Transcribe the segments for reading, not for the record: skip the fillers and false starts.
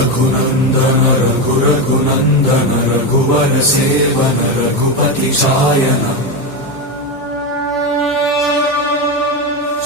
रघुनन्दन रघुनन्दन रघुवर सेवन रघुपति शायन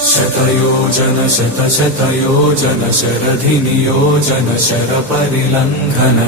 शतयोजन शतशतयोजन शरधि नियोजन शरपरिलङ्घन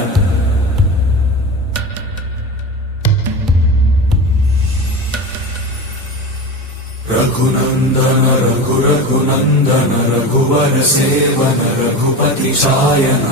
रघुनन्दन रघुनन्दन रघुवर सेवन रघुपति शायन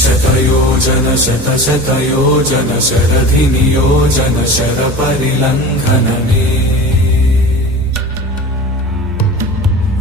शतयोजन शतशतयोजन शरधि नियोजन शरपरिलङ्घनने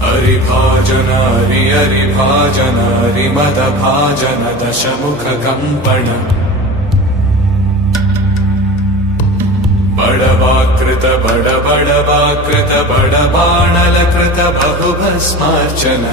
हरिभाजन हरिभाजन हरिमदभाजन दशमुख कंपन बड़वाकृत बड़वाकृत बड़बाणलकृत बहुभस्मार्चन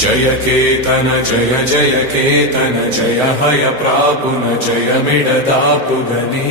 जय केतन जय जय केतन जय हय प्रापुन जय मिडदापुगने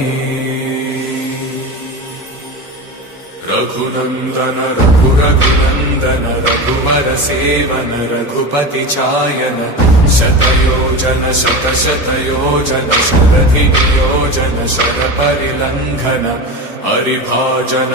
रघुनन्दन रघुनन्दन रघुवर सेवन रघुपति चायन शतयोजन शतशतयोजन शरधि नियोजन शरपरिलङ्घन हरिभाजन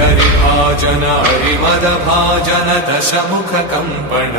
हरिभाजन हरिमदभाजन दशमुख कंपन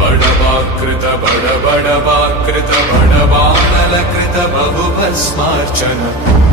बड़वाकृत बड़वाकृत बड़बाणलकृत बहुभस्मार्चन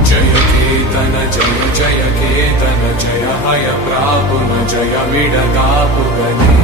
जय केतन जय जय केतन जय हय प्रापुन जय मिडदापुगने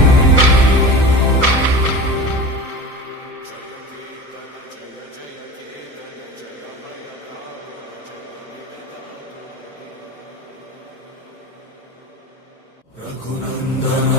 रघुनन्दन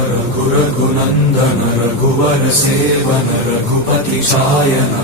रघुनन्दन रघुवर सेवन रघुपति शायन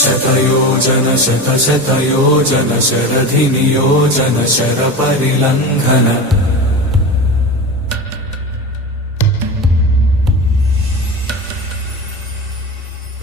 शतयोजन शतशतयोजन शरधि नियोजन शरपरिलङ्घन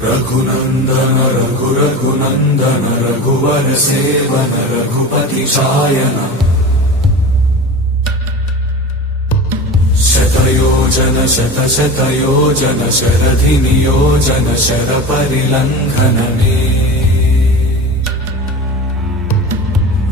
रघुनन्दन रघुनन्दन रघुवर सेवन रघुपति शायन शतयोजन शतशतयोजन शरधि नियोजन शरपरिलङ्घनने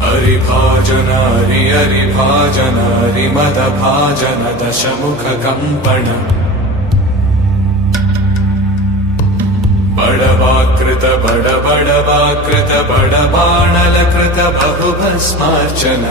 हरिभाजन हरिभाजन हरिमदभाजन दशमुख कंपन बड़वाकृत बड़वाकृत बड़बाणलकृत बहुभस्मार्चन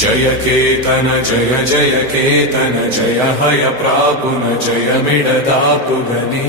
जय केतन जय जय केतन जय हय प्रापुन जय मिडदापुगने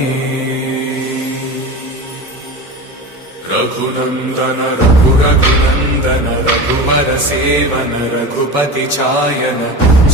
रघुनन्दन रघुनन्दन रघुवर सेवन रघुपति चायन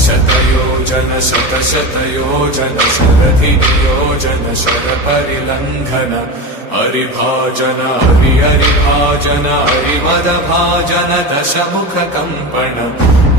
शतयोजन शतशतयोजन शरधि नियोजन शरपरिलङ्घन हरिभाजन हरिभाजन हरिमदभाजन दशमुख कंपन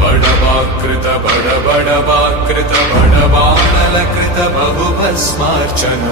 बड़वाकृत बड़वाकृत बड़बाणलकृत बहुभस्मार्चन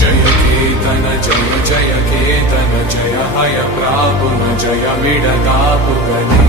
जय केतन जय जय केतन जय हय प्रापुन जय मिडदापुगने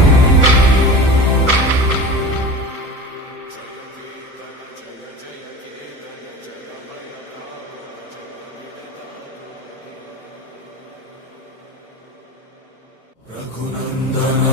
रघुनन्दन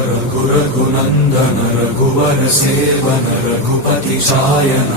रघुनन्दन रघुवर सेवन रघुपति शायन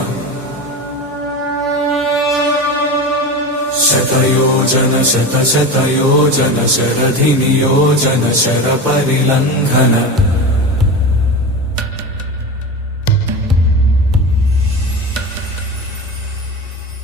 शतयोजन शतशतयोजन शरधि नियोजन शरपरिलङ्घन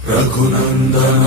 रघुनन्दन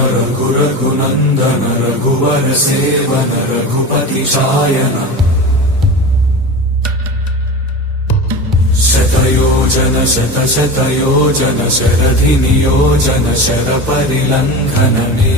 रघुनन्दन रघुवर सेवन रघुपति शायन शतयोजन शतशतयोजन शरधि नियोजन शरपरिलङ्घनने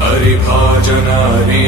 हरिभाजन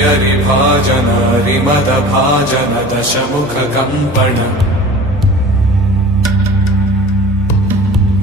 हरिभाजन हरिमदभाजन दशमुख कंपन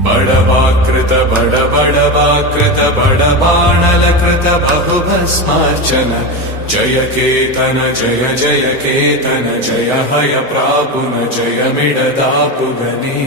बड़वाकृत बड़वाकृत बड़बाणलकृत बहुभस्मार्चन जय केतन जय जय केतन जय हय प्रापुन जय मिडदापुगने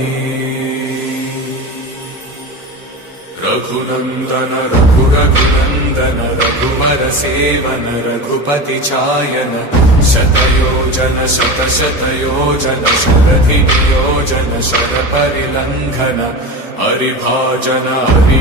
रघुनन्दन रघुरघुनन्दन रघुवर सेवन रघुपति चायन शतयोजन शतशतयोजन शरधियोजन शरपरिलङ्घन हरिभाजन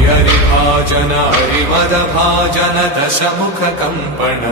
हरिभाजन हरिमदभाजन दशमुख कम्पन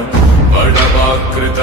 बडवाकृत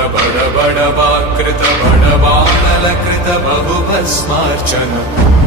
बडवाकृत बडबाणलकृत बहुभस्मार्चन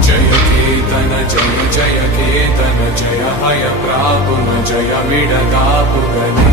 जय केतन जय केतन जय हय प्रापुन जय मिडदापुगने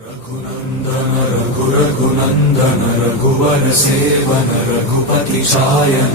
रघुनन्दन रघुरघुनन्दन रघुवर सेवन रघुपति चायन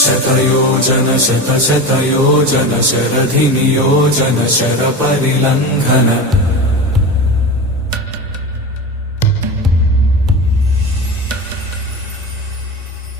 शतयोजन शतशतयोजन शरधिनियोजन शरपरिलङ्घन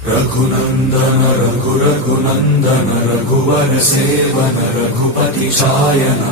रघुनन्दन रघुरघुनन्दन रघुवर सेवन रघुपति चायन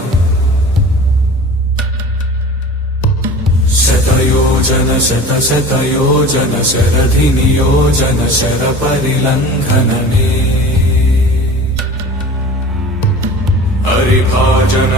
शतयोजन शतशतयोजन शरधिनियोजन शरपरिलङ्घनने हरिभाजन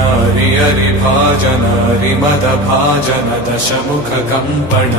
हरिभाजन हरिमदभाजन दशमुख कम्पन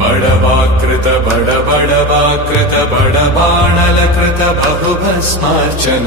बडवाकृत बडवाकृत बडबाणलकृत बहुभस्मार्चन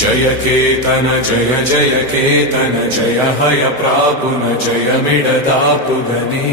जय केतन जय केतन जय हय प्रापुन जय मिडदापुगने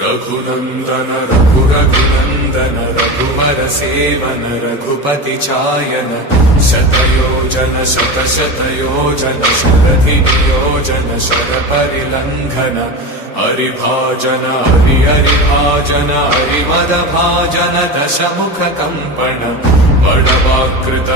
रघुनन्दन रघुरघुनन्दन रघुवर सेवन रघुपति चायन शतयोजन शतशतयोजन शरधियोजन शरपरिलङ्घन हरिभाजन हरिभाजन हरिमदभाजन दशमुख कम्पन बडवाकृत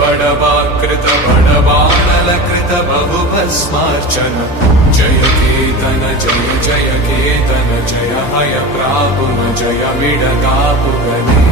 बडवाकृत बडबाणलकृत बहुभस्मार्चन जय केतन जय केतन जय हय प्रापुन जय मिडदापुगने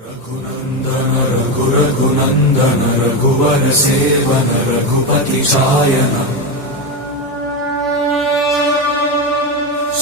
रघुनन्दन रघुरघुनन्दन रघुवर सेवन रघुपति चायन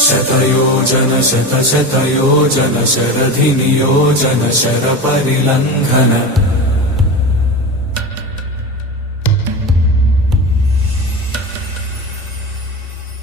शतयोजन शतशतयोजन शरधिनियोजन शरपरिलङ्घन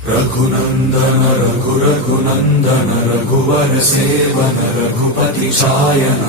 रघुनन्दन रघुरघुनन्दन रघुवर सेवन रघुपति चायन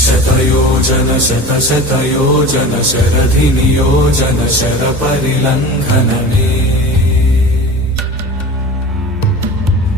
शतयोजन शतशतयोजन शरधिनियोजन शरपरिलङ्घनने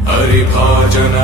हरिभाजन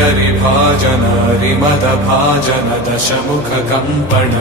हरिभाजन हरिमदभाजन दशमुख कम्पन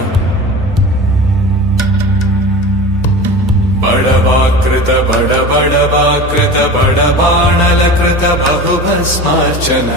बडवाकृत बडवाकृत बडबाणलकृत बहुभस्मार्चन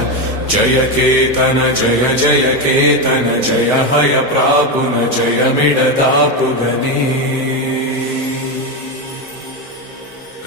जय केतन जय केतन जय हय प्रापुन जय मिडदापुगने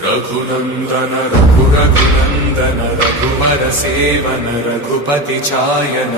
रघुनन्दन रघुरघुनन्दन रघुवर सेवन रघुपति चायन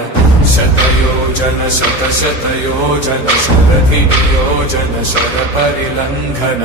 शतयोजन शतशतयोजन शरधियोजन शरपरिलङ्घन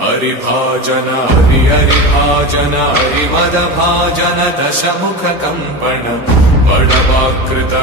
हरिभाजन हरिभाजन हरिमदभाजन दशमुख कम्पन बडवाकृत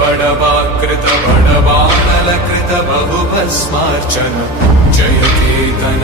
बडवाकृत बडबाणलकृत बहुभस्मार्चन जय केतन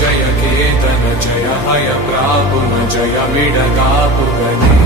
जय केतन जय हय प्रापुन जय मिडदापुगने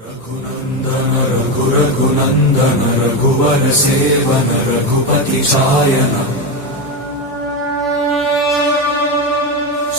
रघुनन्दन रघुरघुनन्दन रघुवर सेवन रघुपति चायन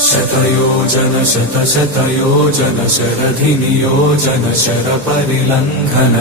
शतयोजन शतशतयोजन शरधिनियोजन शरपरिलङ्घन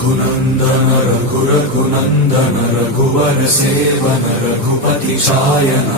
रघुनन्दन रघुरघुनन्दन रघुवर सेवन रघुपति शायन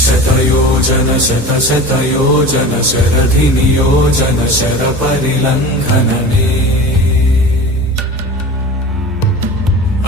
शतयोजन शतशतयोजन शरधि नियोजन शरपरिलङ्घनने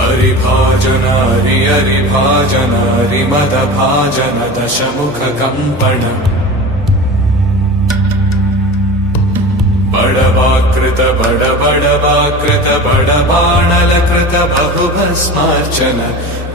हरिभाजन हरिभाजन हरिमदभाजन दशमुख कम्पण बड़वाकृत बड़वाकृत बड़बाणलकृत बहुभस्मार्चन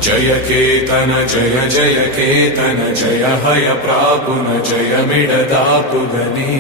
जय केतन जय जय केतन जय हय प्रापुन जय मिडदापुगने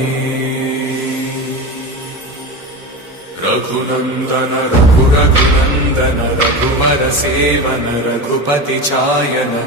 रघुनन्दन रघुरघुनन्दन रघुवर सेवन रघुपति चायन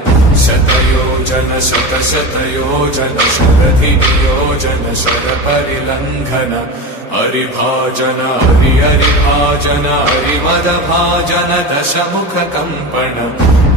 शतयोजन शतशतयोजन शरधि नियोजन शरपरिलङ्घन हरिभाजन हरिभाजन हरिमदभाजन दशमुख कम्पण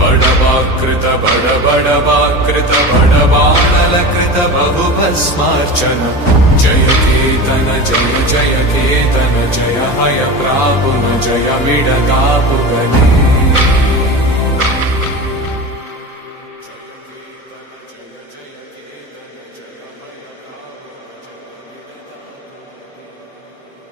बड़वाकृत बड़वाकृत बड़बाणलकृत बहुभस्मार्चन जय केतन जय जय केतन जय हय प्रापुन जय मिडदापुगने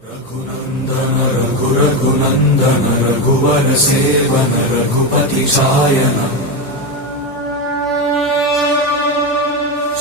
रघुनन्दन रघुरघुनन्दन रघुवर सेवन रघुपति शायन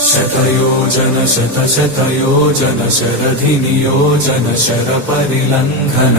शतयोजन शतशतयोजन शरधि नियोजन शरपरिलङ्घन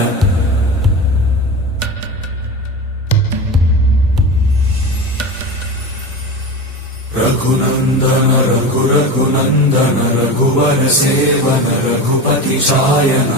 रघुनन्दन रघुरघुनन्दन रघुवर सेवन रघुपति शायन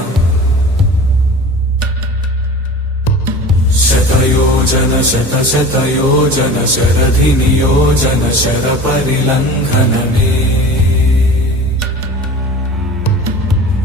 शतयोजन शतशतयोजन शरधि नियोजन शरपरिलङ्घनने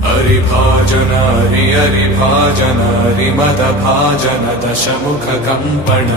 हरिभाजन हरिभाजन हरिमदभाजन दशमुख कम्पण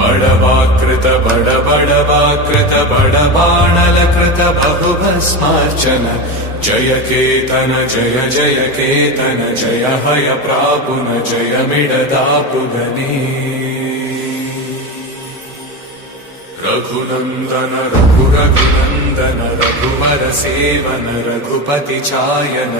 बड़वाकृत बड़वाकृत बड़बाणलकृत बहुभस्मार्चन जय केतन जय जय केतन जय हय प्रापुन जय मिडदापुगने रघुनन्दन रघुरघुनन्दन रघुवर सेवन रघुपति चायन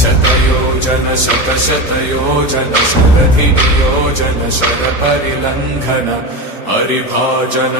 शतयोजन शतशतयोजन शरधि नियोजन शरपरिलङ्घन हरिभाजन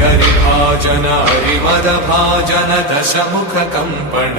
हरिभाजन हरिमदभाजन दशमुख कम्पण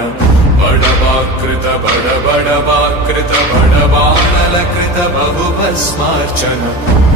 बड़वाकृत बड़वाकृत बड़बाणलकृत बहुभस्मार्चन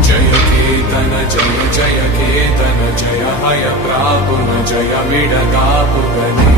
जय केतन जय जय केतन जय हय प्रापुन जय मिडदापुगने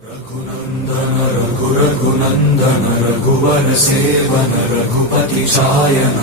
रघुनन्दन रघुरघुनन्दन रघुवर सेवन रघुपति शायन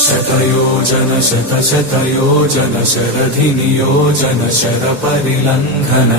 शतयोजन शतशतयोजन शरधि नियोजन शरपरिलङ्घन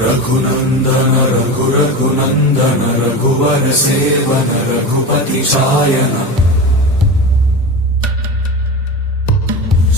रघुनन्दन रघुरघुनन्दन रघुवर सेवन रघुपति शायन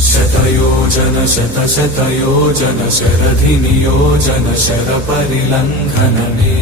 शतयोजन शतशतयोजन शरधि नियोजन शरपरिलङ्घनने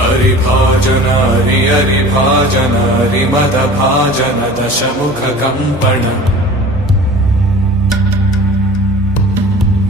हरिभाजन हरिभाजन हरिमदभाजन दशमुख कम्पण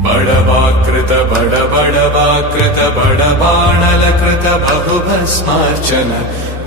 बड़वाकृत बड़वाकृत बड़बाणलकृत बहुभस्मार्चन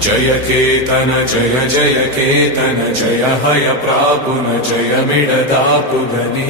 जय केतन जय जय केतन जय हय प्रापुन जय मिडदापुगने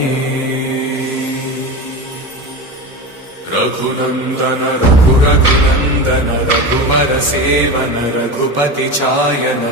रघुनन्दन रघुरघुनन्दन रघुवर सेवन रघुपति चायन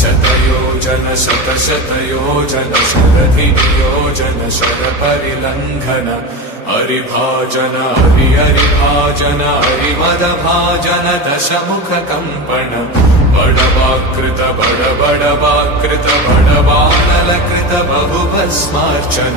शतयोजन शतशतयोजन शरधि नियोजन शरपरिलङ्घन हरिभाजन हरिभाजन हरिमदभाजन दशमुख कम्पण बडवाकृत बडबडवाकृत बडबाणलकृत बहुभस्मार्चन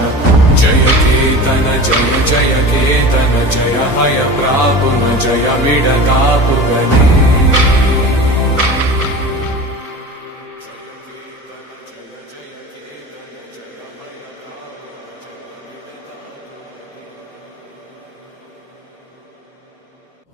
जय केतन जय जय केतन जय हय प्रापुन जय मिडतापुगने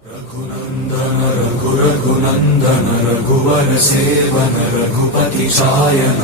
रघुनंदन रघुरघुनंदन रघुवर सेवन रघुपति शायन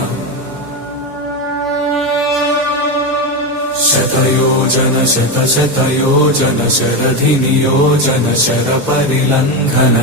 शतयोजन शतशतयोजन शरधि नियोजन शर परिलंघन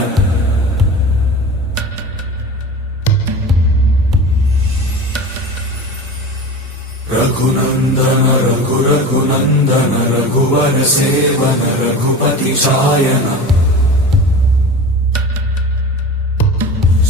रघुनंदन रघुरघुनंदन रघुवर सेवन रघुपति शायन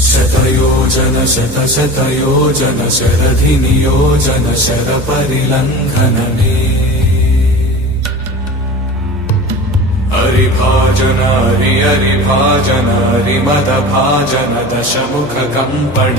शतयोजन शतशतयोजन शरधि नियोजन शर परिलंघनने हरिभाजन हरि हरिभाजन हरिमदभाजन दशमुख कंपन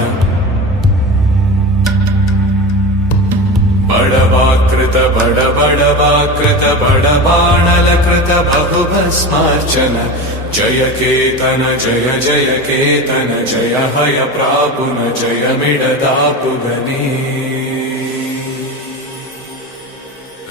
बडवाकृत बडबडवाकृत बडबाणलकृत बहुभस्मार्चन जय केतन जय जय केतन जय हय प्रापुन जय मिडतापुगने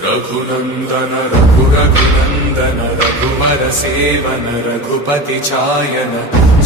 रघुनंदन रघुरघुनंदन रघुवर सेवन रघुपति चायन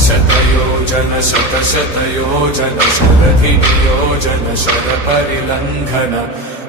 शतयोजन शतशतयोजन शरधि नियोजन शर परिलंघन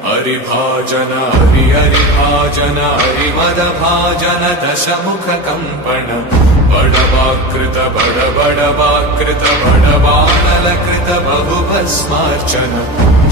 हरिभाजन हरि हरिभाजन हरिमदभाजन दशमुख कंपन बडवाकृत बडबडवाकृत बडबाणलकृत बहुभस्मार्चन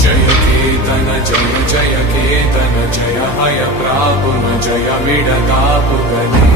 जय केतन जय जय केतन जय हय प्रापुन जय मिडतापुगने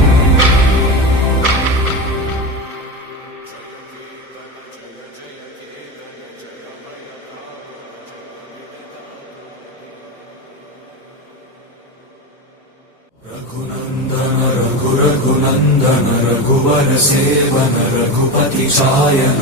रघुनंदन रघुरघुनंदन रघुवर सेवन रघुपति शायन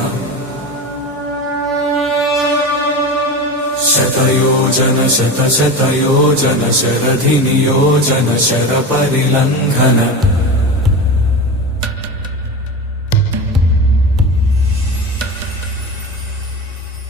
शतयोजन शतशतयोजन शरधि नियोजन शर परिलंघन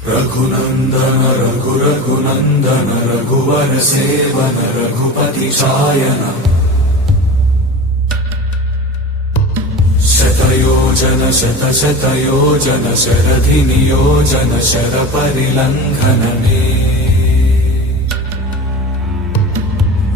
रघुनंदन रघुरघुनंदन रघुवर सेवन रघुपति शायन शतयोजन शतशतयोजन शरधि नियोजन शर परिलंघनने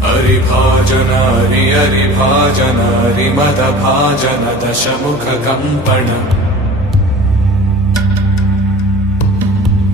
हरिभाजन हरि हरिभाजन हरिमदभाजन दशमुख कंपन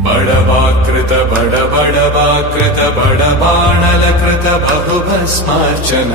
बडवाकृत बडबडवाकृत बडबाणलकृत बहुभस्मार्चन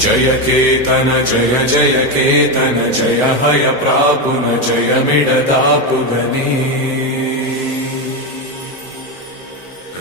जय केतन जय जय केतन जय हय प्रापुन जय मिडतापुगने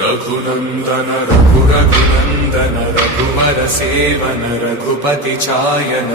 रघुनंदन रघुरघुनंदन रघुवर सेवन रघुपति चायन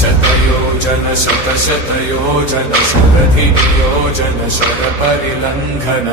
शतयोजन शतशतयोजन शरधि नियोजन शर परिलंघन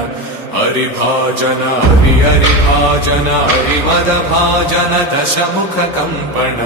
हरिभाजन हरि हरिभाजन हरिमदभाजन दशमुख कंपन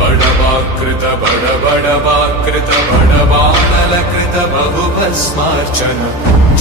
बडवाकृत बडबडवाकृत बडबाणलकृत बहुभस्मार्चन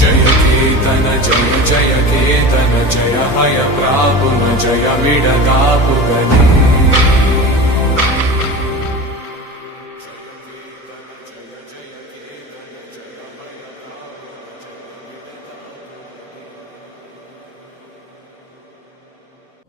जय केतन जय जय केतन जय हय प्रापुन जय मिडतापुगने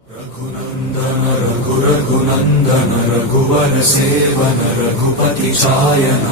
रघुनंदन रघुरघुनंदन रघुवर सेवन रघुपति शायन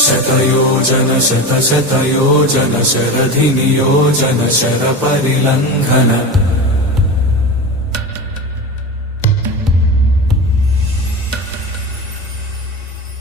शतयोजन शतशतयोजन शरधि नियोजन शर परिलंघन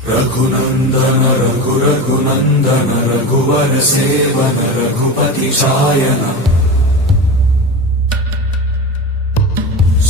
रघुनंदन रघुरघुनंदन रघुवर सेवन रघुपति शायन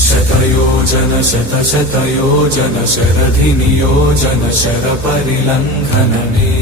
शतयोजन शतशतयोजन शरधि नियोजन शर परिलंघनने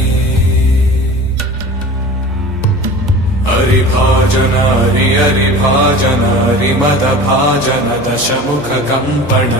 हरिभाजन हरि हरिभाजन हरिमदभाजन दशमुखकम्पण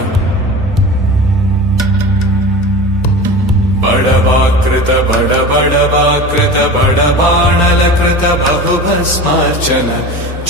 बडवाकृत बडबडवाकृत बडबाणलकृत बहुभस्मार्चन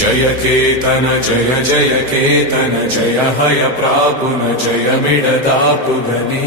जय केतन जय जय केतन जय हय प्रापुन जय मिडदापुगने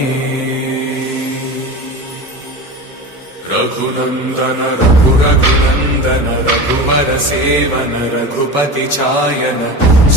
रघुनंदन रघुरघुनंदन रघुवर सेवन रघुपति चायन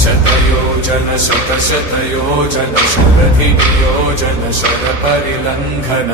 शतयोजन शतशतयोजन शरधि नियोजन शरपरिलंघन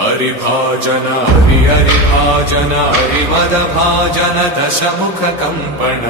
हरिभाजन हरि हरिभाजन हरिमदभाजन दशमुखकम्पण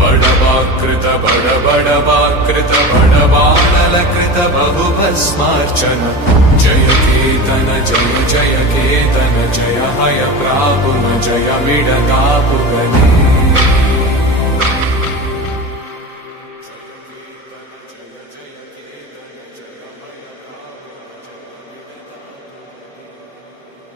बडवाकृत बडबडवाकृत बडबाणलकृत बहुभस्मार्चन जय केतन जय जय केतन जय हय प्रापुन जय मिडदापुगने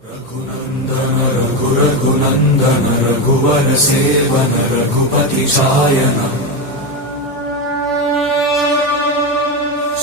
रघुनंदन रघुरघुनंदन रघुवर सेवन रघुपति चायन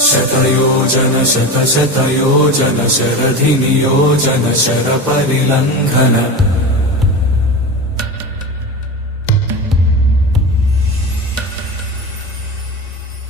शतयोजन शतशतयोजन शरधि नियोजन शरपरिलंघन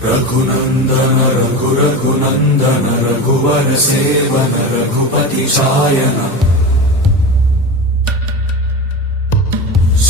रघुनंदन रघुरघुनंदन रघुवर सेवन रघुपति चायन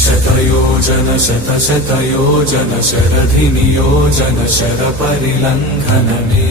शतयोजन शतशतयोजन शरधि नियोजन शरपरिलंघनने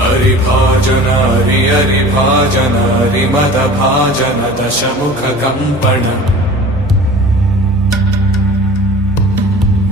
हरिभाजन हरि हरिभाजन हरिमदभाजन दशमुखकम्पण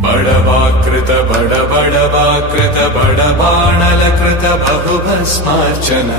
बडवाकृत बडबडवाकृत बडबाणलकृत बहुभस्मार्चन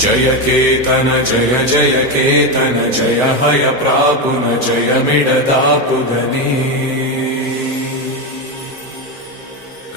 जय केतन जय जय केतन जय हय प्रापुन जय मिडदापुगने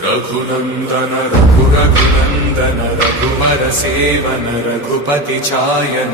रघुनंदन रघुरघुनंदन रघुवर सेवन रघुपति चायन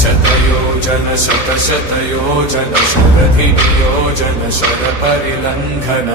शतयोजन शतशतयोजन शरधि नियोजन शरपरिलंघन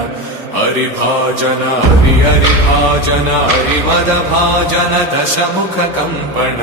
हरिभाजन हरि हरिभाजन हरिमदभाजन दशमुखकम्पण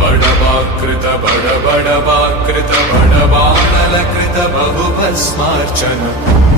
बडवाकृत बडबडवाकृत बडबाणलकृत बहुभस्मार्चन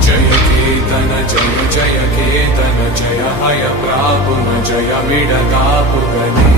जय केतन जय जय केतन जय हय प्रापुन जय मिडदापुगने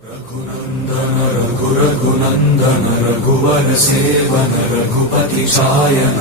रघुनंदन रघुरघुनंदन रघुवर सेवन रघुपति चायन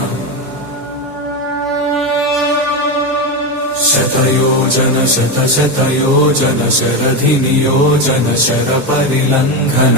शतयोजन शतशतयोजन शरधि नियोजन शरपरिलंघन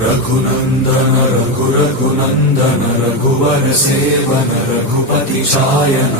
रघुनंदन रघुरघुनंदन रघुवर सेवन रघुपति चायन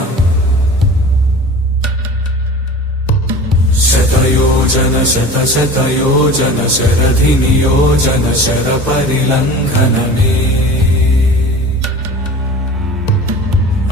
शतयोजन शतशतयोजन शरधि नियोजन शरपरिलंघनने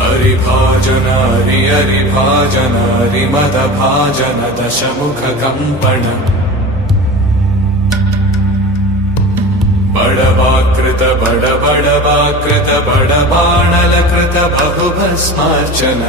हरिभाजन हरि हरिभाजन हरिमदभाजन दशमुखकम्पण बडवाकृत बडबडवाकृत बडबाणलकृत बहुभस्मार्चन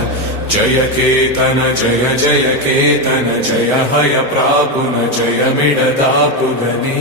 जय केतन जय जय केतन जय हय प्रापुन जय मिडदापुगने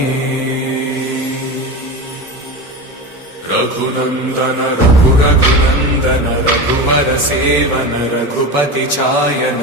रघुनंदन रघुरघुनंदन रघुवर सेवन रघुपति चायन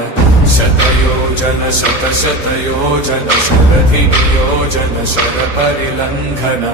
शतयोजन शतशतयोजन शरधि नियोजन शरपरिलंघन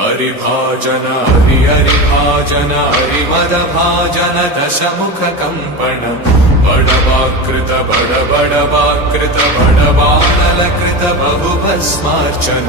हरिभाजन हरि हरिभाजन हरिमदभाजन दशमुखकम्पण बडवाकृत बडबडवाकृत बडबाणलकृत बहुभस्मार्चन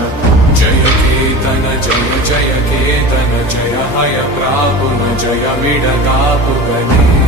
जय केतन जय जय केतन जय हय प्रापुन जय मिडदापुगने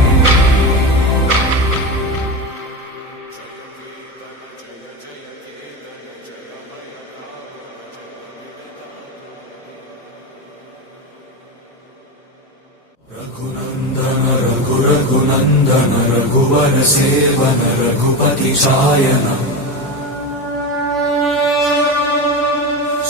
रघुनन्दन रघुरघुनन्दन रघुवर सेवन रघुपति शायन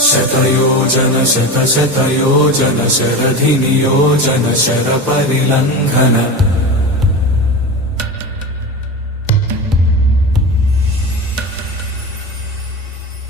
शतयोजन शतशतयोजन शरधि नियोजन शरपरिलङ्घन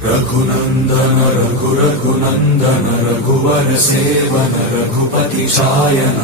रघुनन्दन रघुरघुनन्दन रघुवर सेवन रघुपति शायन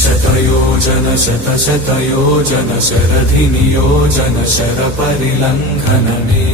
शतयोजन शतशतयोजन शरधि नियोजन शरपरिलङ्घनने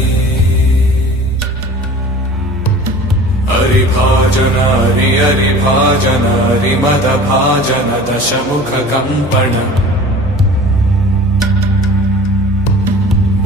हरिभाजन हरिभाजन हरिमदभाजन दशमुख कम्पण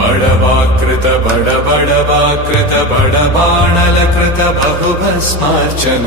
बडवाकृत बडवाकृत बडबाणलकृत बहुभस्मार्चन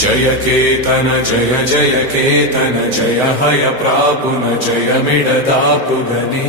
जय केतन जय जय केतन जय हय प्रापुन जय मिडदापुगने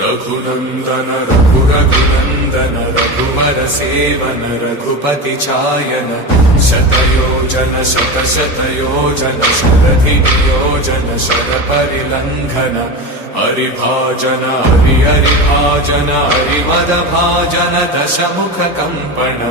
रघुनन्दन रघुरघुनन्दन रघुवर सेवन रघुपति चायन शतयोजन शतशतयोजन शरधि नियोजन शरपरिलङ्घन हरिभाजन हरिभाजन हरिमदभाजन दशमुख कम्पण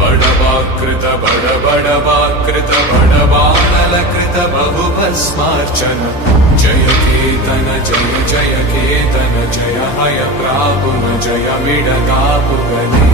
बडवाकृत बडवाकृत बडबाणलकृत बहुभस्मार्चन जय केतन जय जय केतन जय हय प्रापुन जय मिडदापुगने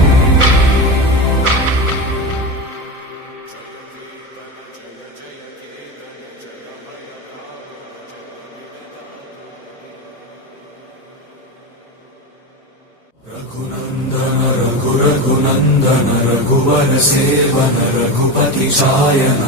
रघुनन्दन रघुरघुनन्दन रघुवर सेवन रघुपति शायन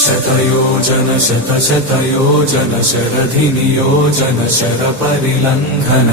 शतयोजन शतशतयोजन शरधि नियोजन शरपरिलङ्घन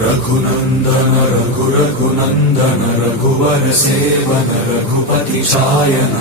रघुनन्दन रघुरघुनन्दन रघुवर सेवन रघुपति शायन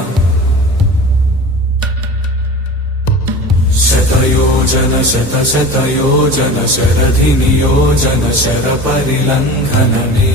शतयोजन शतशतयोजन शरधि नियोजन शरपरिलङ्घनने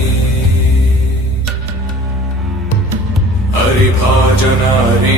हरिभाजन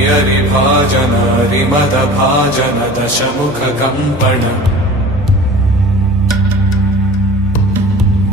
हरिभाजन हरिमदभाजन दशमुख कम्पण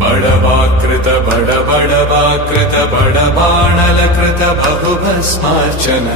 बडवाकृत बडवाकृत बडबाणलकृत बहुभस्मार्चन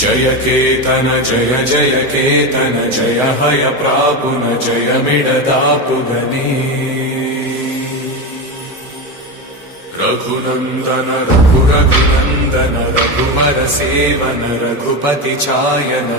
जय केतन जय जय केतन जय हय प्रापुन जय मिडदापुगने रघुनन्दन रघुरघुनन्दन रघुवर सेवन रघुपति चायन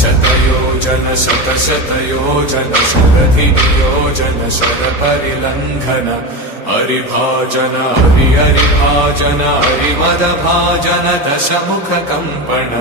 शतयोजन शतशतयोजन शरधि नियोजन शरपरिलङ्घन हरिभाजन हरिभाजन हरिमदभाजन दशमुख कम्पण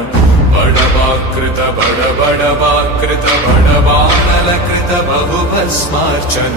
बडवाकृत बडवाकृत बडबाणलकृत बहुभस्मार्चन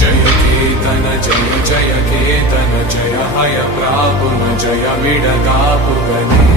जय केतन जय जय केतन जय हय प्रापुन जय मिडदापुगने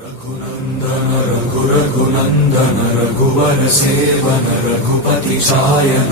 रघुनन्दन रघुरघुनन्दन रघुवर सेवन रघुपति शायन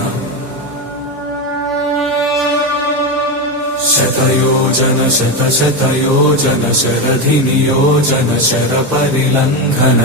शतयोजन शतशतयोजन शरधि नियोजन शरपरिलङ्घन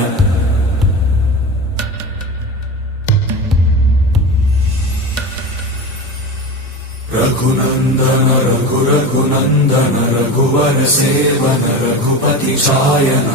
रघुनन्दन रघुरघुनन्दन रघुवर सेवन रघुपति शायन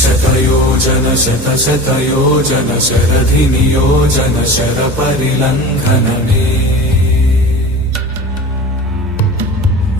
शतयोजन शतशतयोजन शरधि नियोजन शरपरिलङ्घनने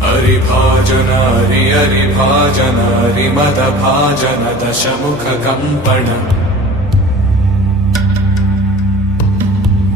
हरिभाजन हरिभाजन हरिमदभाजन दशमुख कम्पण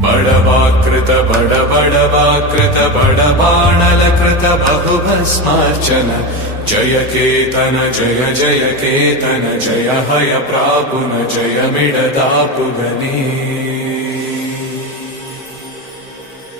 बडवाकृत बडवाकृत बडबाणलकृत बहुभस्मार्चन जय केतन जय जय केतन जय हय प्रापुन जय मिडदापुगनी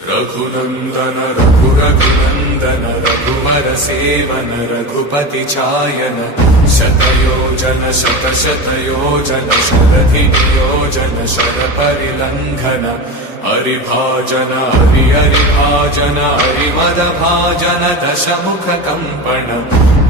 रघुनंदन रघुनंदन रघुवर सेवन रघुपति चायन शतयोजन शतशतयोजन शरधियोजन शरपरिलंघन हरिभाजन हरिभाजन हरिमदभाजन दशमुख कंपन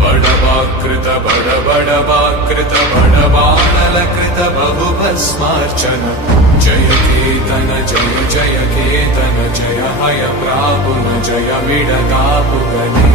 बड़वाकृत बड़वाकृत बड़बाणलकृत बहुभस्मार्चन जय केतन जय जय केतन जय हय प्रापुन जय मिडदापुगनी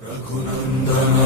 रघुनंदन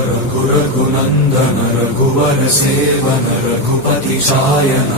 रघुनंदन रघुवर सेवन रघुपति चायन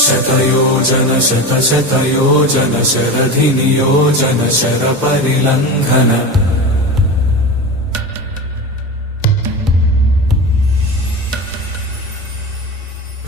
शतयोजन शतशतयोजन शरधिनियोजन शरपरिलंघन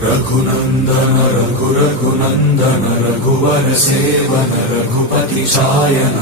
रघुनंदन रघुनंदन रघुवर सेवन रघुपति चायन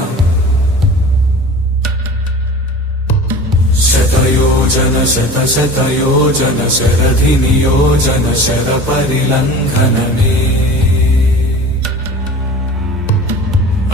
शतयोजन शतशतयोजन शरधिनियोजन शरपरिलंघन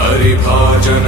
हरिभाजन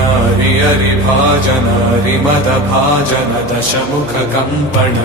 हरिभाजन हरिमदभाजन दशमुख कंपन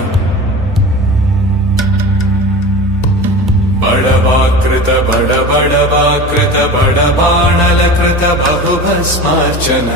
बड़वाकृत बड़वाकृत बड़बाणलकृत बहुभस्मार्चन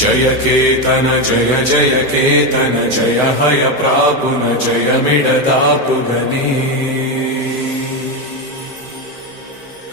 जय केतन जय जय केतन जय हय प्रापुन जय मिडदापुगनी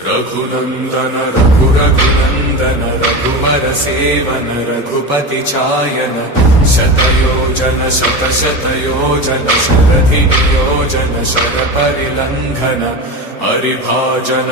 रघुनंदन रघुनंदन रघुवर सेवन रघुपति चायन शतयोजन शतशतयोजन शरधियोजन शरपरिलंघन हरिभाजन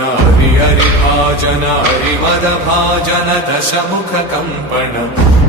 हरिभाजन हरिमदभाजन दशमुख कंपन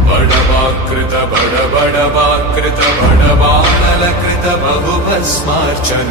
बड़वाकृत बड़वाकृत बड़बाणलकृत बहुभस्मार्चन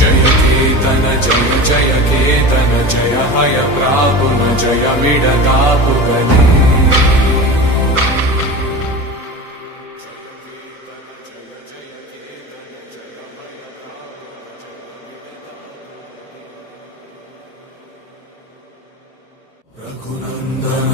जय केतन जय जय केतन जय हय प्रापुन जय मिडदापुगनी रघुनंदन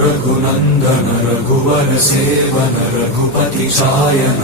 रघुनंदन रघुवर सेवन रघुपति चायन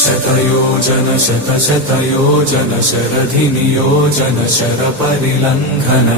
शतयोजन शतशतयोजन शरधिनियोजन शरपरिलंघन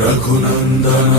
रघुनंदन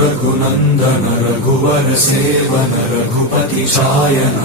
रघुनंदन रघुवर सेवन रघुपति चायन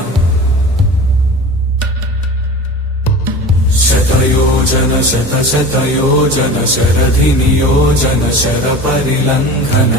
शतयोजन शतशतयोजन शरधिनियोजन शरपरिलंघन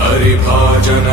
हरिभाजन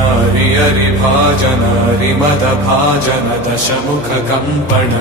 हरिभाजन हरिमदभाजन दशमुख कंपन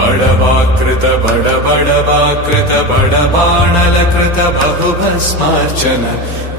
बड़वाकृत बड़वाकृत बड़बाणलकृत बहुभस्मार्चन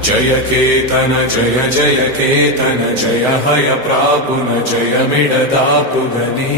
जय केतन जय जय केतन जय हय प्रापुन जय मिडदापुगनी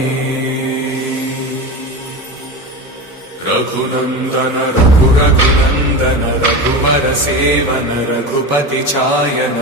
रघुनंदन रघुनंदन रघुवर सेवन रघुपति चायन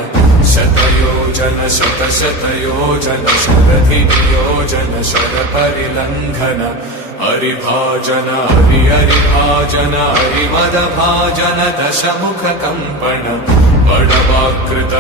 शतयोजन शतशतयोजन शरधियोजन शरपरिलंघन हरिभाजन हरिभाजन हरिमदभाजन दशमुख कंपन बड़वाकृत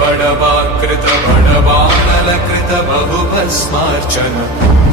बड़वाकृत बड़बाणलकृत बहुभस्मार्चन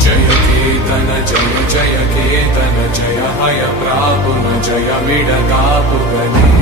जय केतन जय जय केतन जय हय प्रापुन जय मिडदापुगनी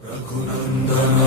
रघुनंदन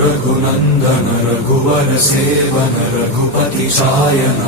रघुनंदन रघुवर सेवन रघुपति चायन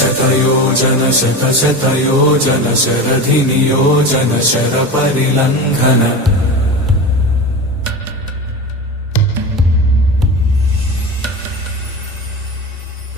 शतयोजन शतशतयोजन शरधिनियोजन शरपरिलङ्घन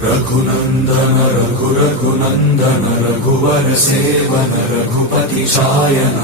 रघुनन्दन रघुरघुनन्दन रघुवर सेवन रघुपति शायन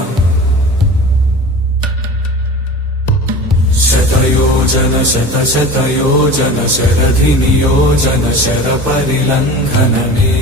शतयोजन शतशतयोजन शरधिनियोजन शरपरिलङ्घन मे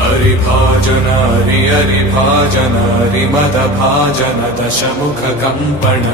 हरिभाजन हरि हरिभाजन हरिमदभाजन दशमुख कम्पण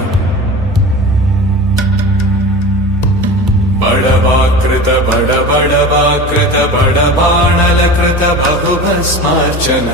बड़वाकृत बड़वाकृत बड़बाणलकृत बहुभस्मार्चन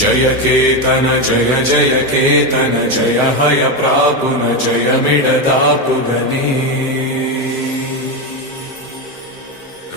जय केतन जय जय केतन जय हय प्रापुन जय मिडदापुगने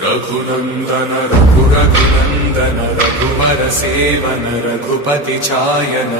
रघुनन्दन रघुरघुनन्दन रघुवर सेवन रघुपति चायन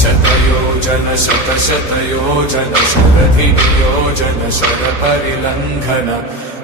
शतयोजन शतशतयोजन शरधिनियोजन शरपरिलङ्घन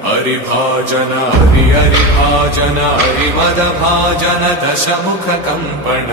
हरिभाजन हरि हरिभाजन हरिमदभाजन दशमुख कम्पण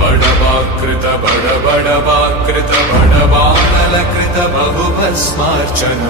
बड़वाकृत बड़वाकृत बड़बाणलकृत बहुभस्मार्चन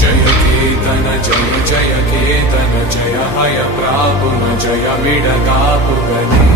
जय केतन जय जय केतन जय हय प्रापुन जय मिडदापुगने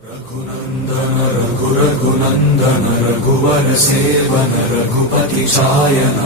रघुनन्दन रघुरघुनन्दन रघुवर सेवन रघुपति शायन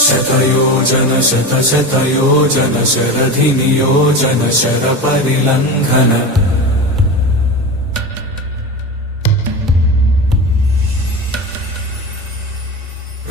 शतयोजन शतशतयोजन शरधिनियोजन शरपरिलङ्घन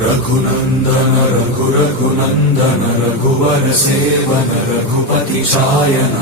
रघुनन्दन रघुरघुनन्दन रघुवर सेवन रघुपति शायन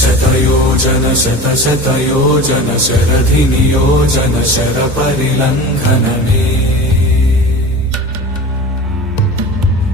शतयोजन शतशतयोजन शरधिनियोजन शरपरिलङ्घन मे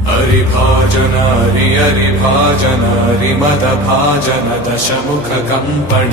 हरिभाजन हरि हरिभाजन हरिमदभाजन दशमुख कम्पण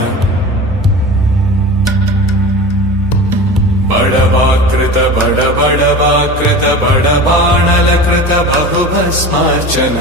बड़वाकृत बड़वाकृत बड़बाणलकृत बहुभस्मार्चन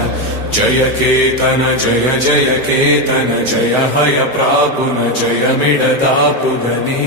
जय केतन जय जय केतन जय हय प्रापुन जय मिडदापुगने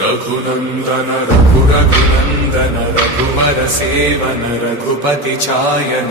रघुनन्दन रघुरघुनन्दन रघुवर सेवन रघुपति चायन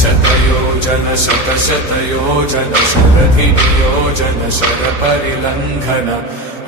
शतयोजन शतशतयोजन शरधिनियोजन शरपरिलङ्घन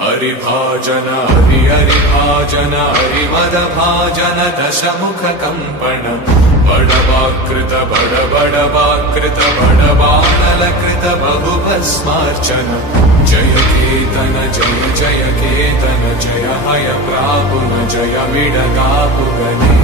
हरिभाजन हरि हरिभाजन हरिमदभाजन दशमुख कम्पण बड़वाकृत बड़वाकृत बड़बाणलकृत बहुभस्मार्चन जय केतन जय जय केतन जय हय प्रापुन जय मिडदापुगने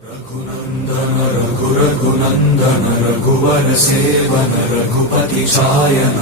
रघुनन्दन रघुरघुनन्दन रघुवर सेवन रघुपति शायन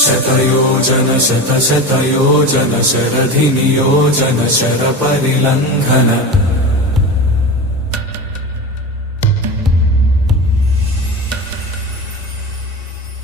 शतयोजन शतशतयोजन शरधिनियोजन शरपरिलङ्घन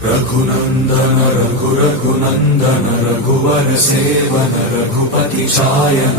रघुनन्दन रघुरघुनन्दन रघुवर सेवन रघुपति शायन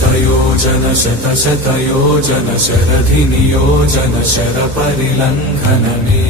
शतयोजन शतशतयोजन शरधिनियोजन शरपरिलङ्घन मे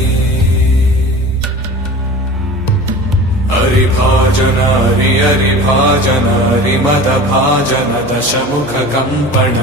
हरिभाजन हरि हरिभाजन हरिमदभाजन दशमुख कम्पण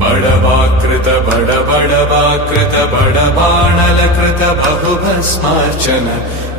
बड़वाकृत बड़वाकृत बड़बाणलकृत बहुभस्मार्चन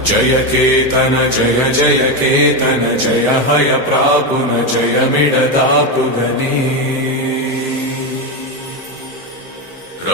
जय केतन जय जय केतन जय हय प्रापुन जय मिडदापुगने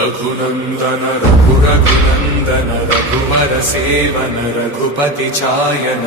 रघुनन्दन रघुरघुनन्दन रघुवर सेवन रघुपति चायन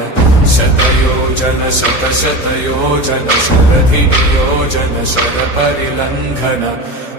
शतयोजन शतशतयोजन शरधियोजन शरपरिलङ्घन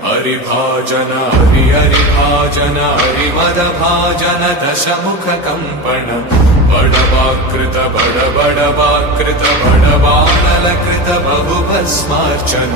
हरिभाजन हरिभाजन हरिमदभाजन दशमुखकम्पण बडवाकृत बडबडवाकृत बडबाणलकृत बहुभस्मार्चन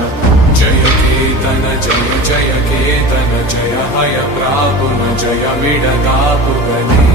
जय केतन जय जय केतन जय हय प्रापुन जय मिडदापुगने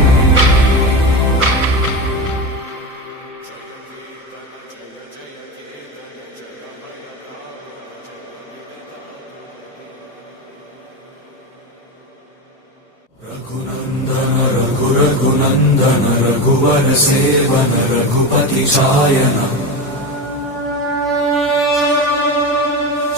रघुनन्दन रघुरघुनन्दन रघुवर सेवन रघुपति चायन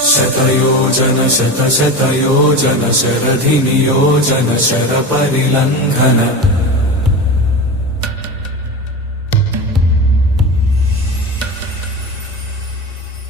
शतयोजन शतशतयोजन शरधिनियोजन शरपरिलङ्घन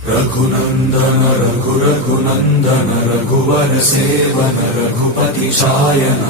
रघुनन्दन रघुरघुनन्दन रघुवर सेवन रघुपति चायन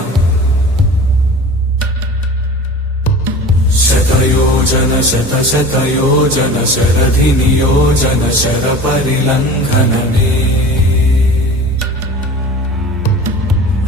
शतयोजन शतशतयोजन शरधिनियोजन शरपरिलङ्घनने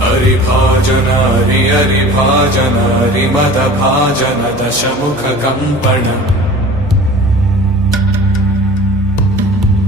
हरिभाजन हरिभाजन हरिमदभाजन दशमुखकम्पण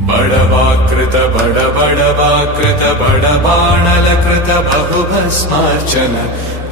बडवाकृत बडबडवाकृत बडबाणलकृत बहुभस्मार्चन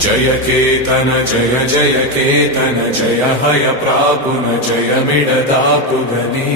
जय केतन जय जय केतन जय हय प्रापुन जय मिडदापुगने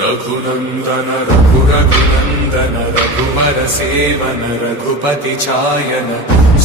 रघुनन्दन रघुरघुनन्दन रघुवर सेवन रघुपति चायन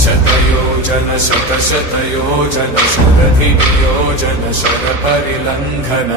शतयोजन शतशतयोजन शरधियोजन शरपरिलङ्घन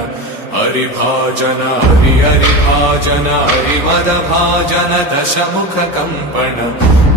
हरिभाजन हरिभाजन हरिमदभाजन दशमुखकम्पण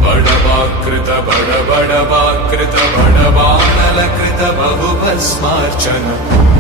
बडवाकृत बडबडवाकृत बडबाणलकृत बहुभस्मार्चन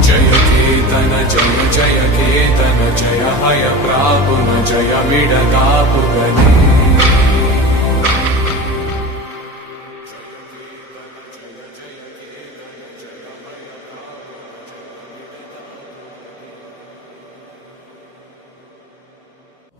जय केतन जय जय केतन जय हय प्रापुन जय मिडदापुगने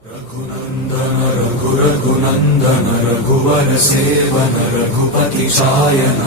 रघुनन्दन रघुरघुनन्दन रघुवर सेवन रघुपति चायन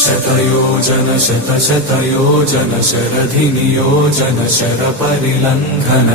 शतयोजन शतशतयोजन शरधिनियोजन शरपरिलङ्घन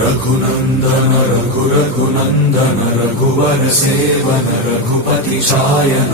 रघुनन्दन रघुरघुनन्दन रघुवर सेवन रघुपति चायन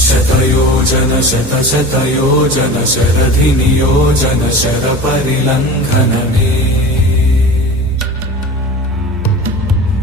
शतयोजन शतशतयोजन शरधिनियोजन शरपरिलङ्घनने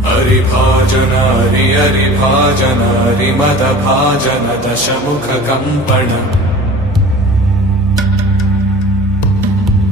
हरिभाजन हरिभाजन हरिमदभाजन दशमुखकम्पण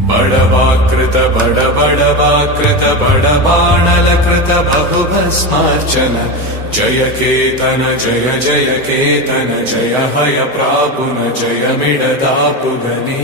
बडवाकृत बडबडवाकृत बडबाणलकृत बहुभस्मार्चन जय केतन जय जय केतन जय हय प्रापुन जय मिडदापुगने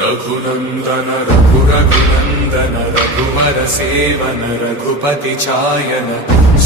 रघुनन्दन रघुरघुनन्दन रघुवर सेवन रघुपति चायन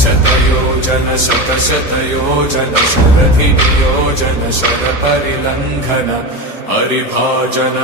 शतयोजन शतशतयोजन शरधियोजन शरपरिलङ्घन हरिभाजन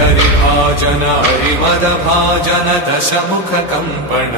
हरिभाजन हरिमदभाजन दशमुखकम्पण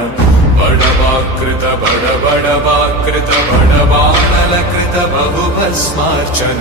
बडवाकृत बडबडवाकृत बडबाणलकृत बहुभस्मार्चन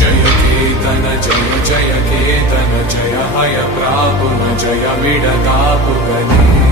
जय केतन जय जय केतन जय हय प्रापुन जय मिडदापुगने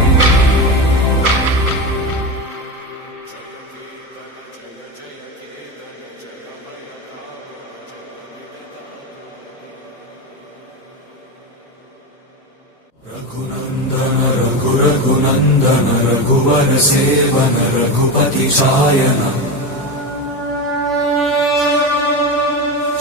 रघुनन्दन रघुरघुनन्दन रघुवर सेवन रघुपति चायन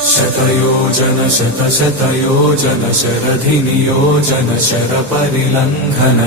शतयोजन शतशतयोजन शरधिनियोजन शरपरिलङ्घन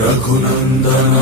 रघुनन्दन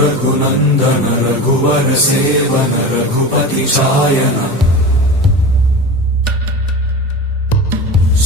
रघुनन्दन रघुवर सेवन रघुपति चायन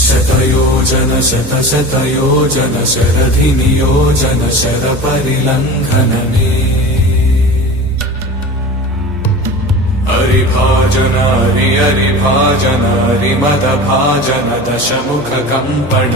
शतयोजन शतशतयोजन शरधि नियोजन शरपरिलङ्घनने हरिभाजन हरिभाजन हरिमदभाजन दशमुख कम्पण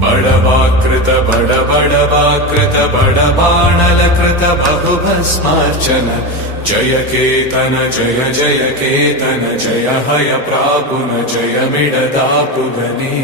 बड़वाकृत बड़वाकृत बड़बाणलकृत बहुभस्मार्चन जय केतन जय जय केतन जय हय प्रापुन जय मिडदापुगने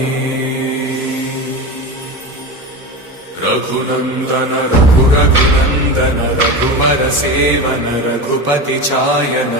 रघुनन्दन रघुनन्दन रघुवर सेवन रघुपति चायन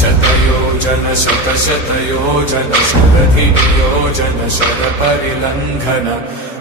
शतयोजन शतशतयोजन शरधि नियोजन शरपरिलङ्घन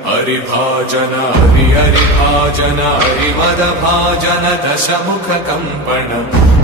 हरिभाजन हरिभाजन हरिमदभाजन दशमुख कम्पण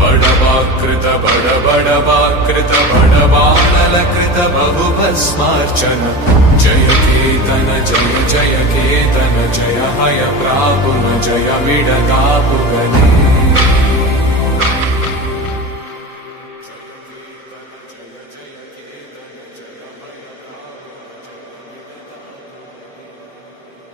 बड़वाकृत बड़वाकृत बड़बाणलकृत बहुभस्मार्चन जय केतन जय जय केतन जय हय प्रापुन जय मिडदापुगने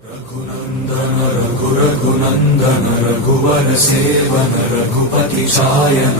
रघुनन्दन रघुनन्दन रघुवर सेवन रघुपति चायन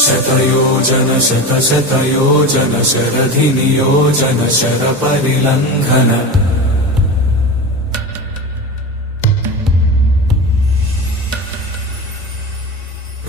शतयोजन शतशतयोजन शरधि नियोजन शरपरिलङ्घन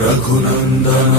रघुनन्दन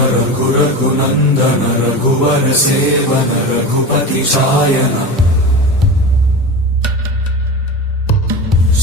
रघुनन्दन रघुवर सेवन रघुपति चायन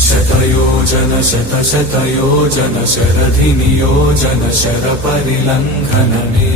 शतयोजन शतशतयोजन शरधि नियोजन शरपरिलङ्घनने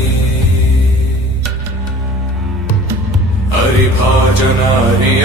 हरिभाजन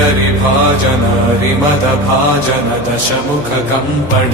हरिभाजन हरिमदभाजन दशमुख कम्पण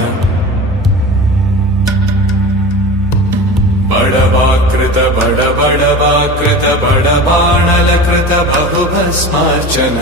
बड़वाकृत बड़वाकृत बड़बाणलकृत बहुभस्मार्चन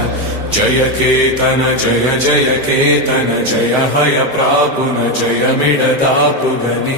जय केतन जय जय केतन जय हय प्रापुन जय मिडदापुगने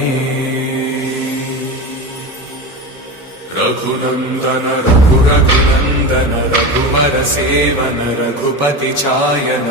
रघुनन्दन रघुनन्दन रघुवर सेवन रघुपति चायन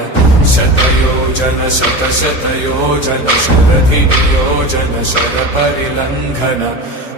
शतयोजन शतशतयोजन शरधि नियोजन शरपरिलङ्घन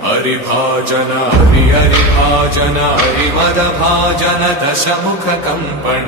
हरिभाजन हरिभाजन हरिमदभाजन दशमुख कम्पण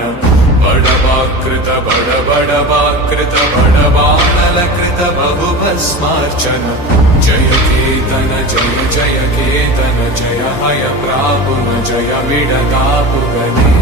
बड़वाकृत बड़वाकृत बड़बाणलकृत बहुभस्मार्चन जय केतन जय जय केतन जय हय प्रापुन जय मिडदापुगने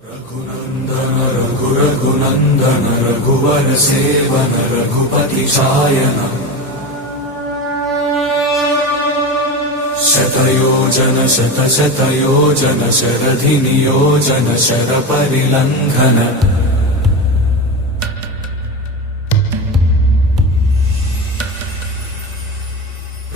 रघुनन्दन रघुनन्दन रघुवर सेवन रघुपति चायन शतयोजन शतशतयोजन शरधि नियोजन शरपरिलङ्घन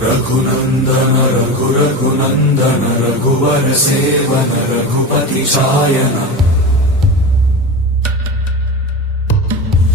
रघुनन्दन रघुनन्दन रघुवर सेवन रघुपति चायन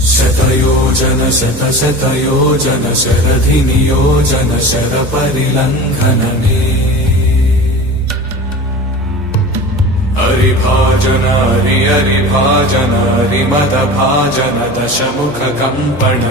शतयोजन शतशतयोजन शरधि नियोजन शरपरिलङ्घनने हरिभाजन हरिभाजन हरिमदभाजन दशमुख कम्पण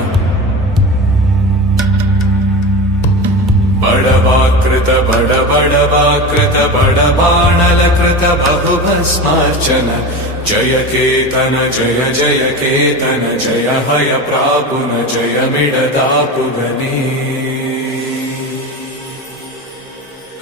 बड़वाकृत बड़वाकृत बड़बाणलकृत बहुभस्मार्चन जय केतन जय जय केतन जय हय प्रापुन जय मिडदापुगने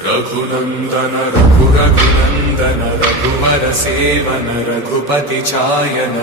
रघुनन्दन रघुनन्दन रघुवर सेवन रघुपति चायन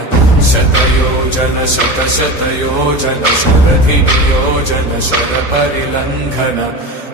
शतयोजन शतशतयोजन शरधि नियोजन शरपरिलङ्घन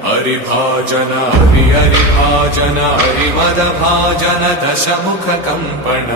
हरिभाजन हरिभाजन हरिमदभाजन दशमुख कम्पण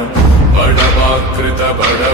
बडवाकृत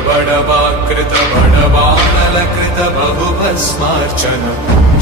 बडवाकृत बडबाणलकृत बहुभस्मार्चन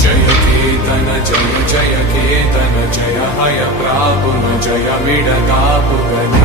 जय केतन जय जय केतन जय हय प्रापुन जय मिडतापुगने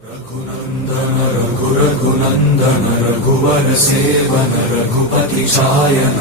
रघुनंदन रघुरघुनंदन रघुवर सेवन रघुपति शायन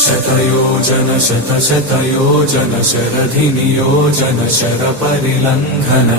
शतयोजन शतशतयोजन शरधि नियोजन शर परिलंघन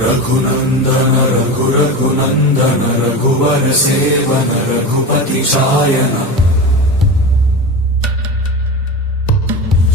रघुनंदन रघुरघुनंदन रघुवर सेवन रघुपति शायन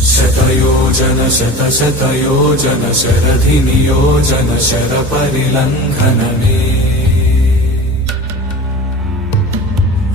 शतयोजन शतशतयोजन शरधि नियोजन शर परिलंघन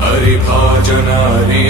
हरिभाजन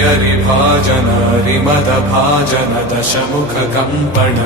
हरिभाजन हरिमदभाजन दशमुख कंपन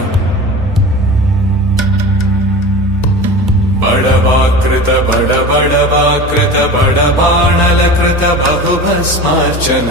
बडवाकृत बडवाकृत बडबाणलकृत बहुभस्मार्चन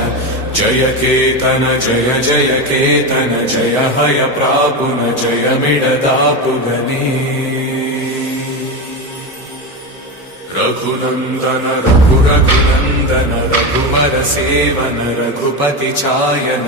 जय केतन जय जय केतन जय हय प्रापुन जय मिडतापुगने रघुनंदन रघुरघुनंदन रघुवर सेवन रघुपति चायन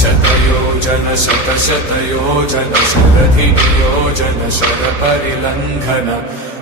शतयोजन शतशतयोजन शरधि नियोजन शर परिलंघन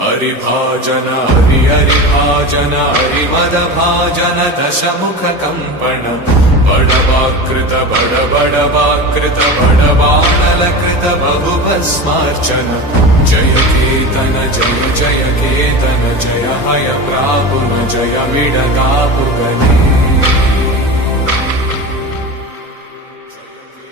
हरिभाजन हरिभाजन हरिमदभाजन दशमुख कंपन बडवाकृत बडवाकृत बडबाणलकृत बहुभस्मार्चन जय केतन जय जय केतन जय हय प्रापुन जय मिडतापुगने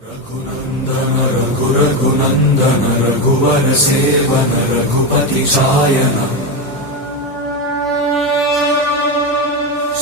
रघुनंदन रघुरघुनंदन रघुवर सेवन रघुपति शायन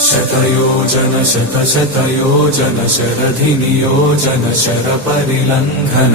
शतयोजन शतशतयोजन शरधि नियोजन शर परिलंघन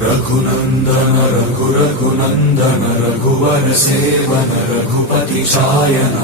रघुनंदन रघुरघुनंदन रघुवर सेवन रघुपति शायन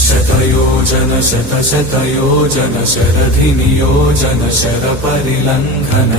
शतयोजन शतशतयोजन शरधि नियोजन शर परिलंघन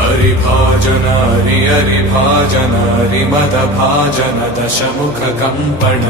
हरिभाजन हरिभाजन हरिमदभाजन दशमुख कंपन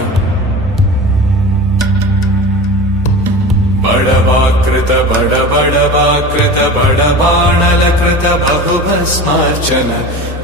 बडवाकृत बडवाकृत बडबाणलकृत बहुभस्मार्चन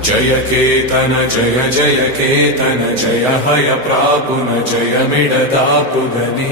जय केतन जय जय केतन जय हय प्रापुन जय मिडतापुगने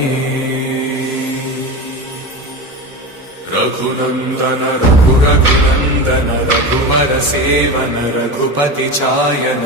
रघुनंदन रघुरघुनंदन रघुवर सेवन रघुपति चायन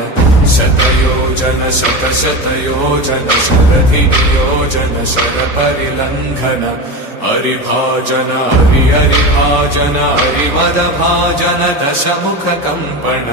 शतयोजन शतशतयोजन शरधि नियोजन शर परिलंघन हरिभाजन हरिभाजन हरिमदभाजन दशमुख कंपन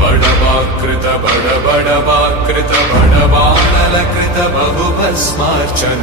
बडवाकृत बडवाकृत बडबाणलकृत बहुभस्मार्चन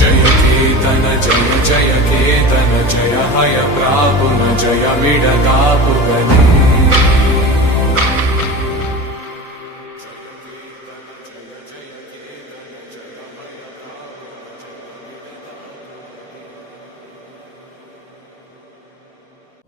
जय केतन जय जय केतन जय हय प्रापुन जय मिडतापुगने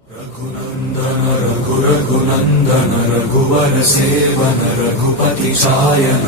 रघुनंदन रघुरघुनंदन रघुवर सेवन रघुपति शायन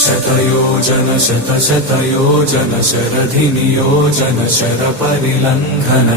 शतयोजन शतशतयोजन शरधि नियोजन शर परिलंघन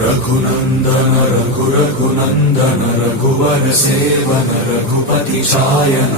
रघुनंदन रघुरघुनंदन रघुवर सेवन रघुपति शायन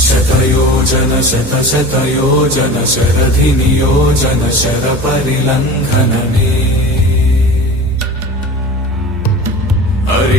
शतयोजन शतशतयोजन शरधि नियोजन शर परिलंघन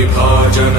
हरिभाजन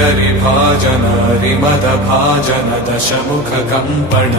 हरिभाजन हरिमदभाजन दशमुख कंपन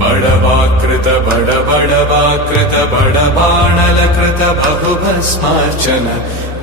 बड़वाकृत बड़वाकृत बड़बाणलकृत बहुभस्मार्चन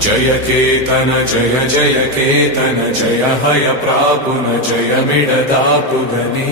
जय केतन जय केतन जय हय प्रापुन जय मिडदापुगनी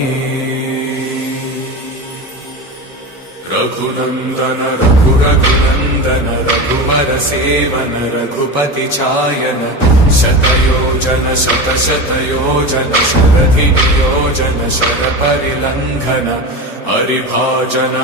रघुनंदन रघुनंदन रघुवर सेवन रघुपति चायन शतयोजन शतशतयोजन शरधि नियोजन शरपरिलंघन हरिभाजन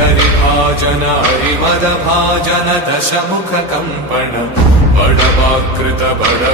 हरिभाजन हरिमदभाजन दशमुख कंपन बड़वाकृत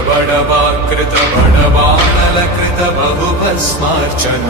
बड़वाकृत बड़बाणलकृत बहुभस्मार्चन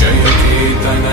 जय केतन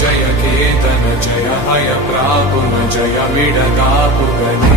जय केतन जय हय प्रापुन जय मिडदापुगनी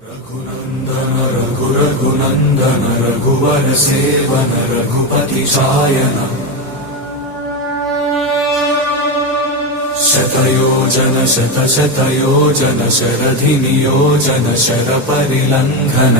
रघुनंदन रघुनंदन रघुवर सेवन रघुपति चायन शतयोजन शतशतयोजन शरधि नियोजन शरपरिलंघन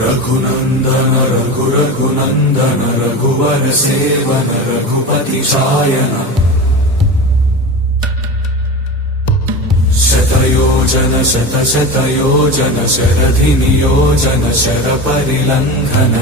रघुनंदन रघुनंदन रघुवर सेवन रघुपति चायन शतयोजन शतशतयोजन शरधि नियोजन शरपरिलंघन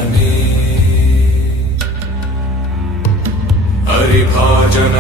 हरिभाजन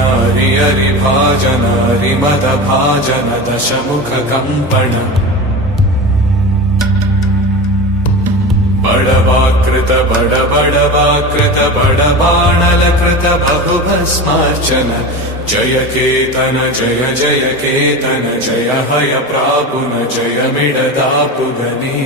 हरिभाजन हरिमदभाजन दशमुख कंपन बड़वाकृत बड़वाकृत बड़बाणलकृत बहुभस्मार्चन जय केतन जय केतन जय हय प्रापुन जय मिडदापुगनी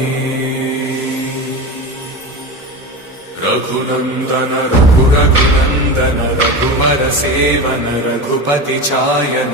रघुनंदन रघुनंदन रघुवर सेवन रघुपति चायन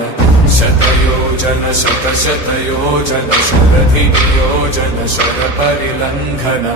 शतयोजन शतशतयोजन शरधि नियोजन शरपरिलंघन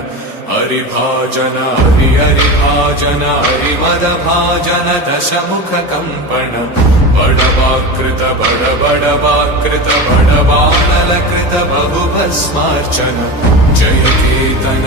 हरिभाजन हरिभाजन हरिमदभाजन दशमुख कंपन बड़वाकृत बड़वाकृत बड़बाणलकृत बहुभस्मार्चन जय केतन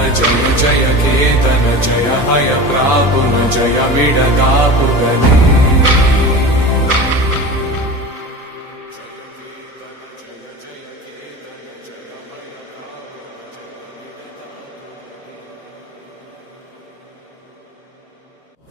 जय केतन जय हय प्रापुन जय मिडदापुगनी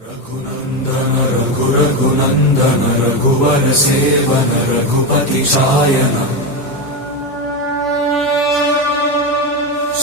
रघुनंदन रघुनंदन रघुवर सेवन रघुपति चायन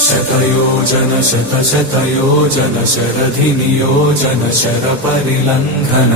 शतयोजन शतशतयोजन शरधि नियोजन शरपरिलंघन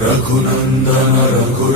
रघुनंदन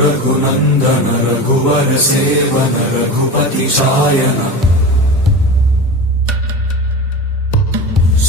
रघुनंदन रघुवर सेवन रघुपति चायन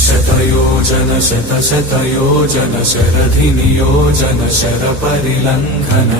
शतयोजन शतशतयोजन शरधि नियोजन शरपरिलंघन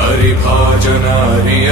हरिभाजन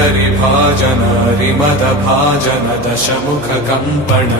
हरिभाजन हरिमदभाजन दशमुख कंपन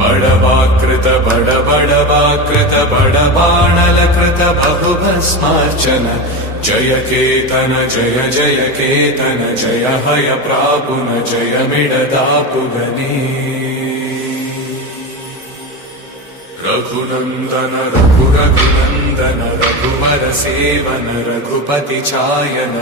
बड़वाकृत बड़वाकृत बड़बाणलकृत बहुभस्मार्चन जय केतन जय केतन जय हय प्रापुन जय मिडदापुगनी रघुनंदन रघुनंदन रघुवर सेवन रघुपति चायन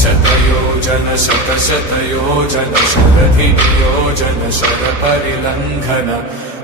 शतयोजन शतशतयोजन शरधि नियोजन शरपरिलंघन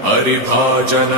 हरिभाजन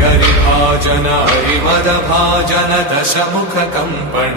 हरिभाजन हरिमदभाजन दशमुख कंपन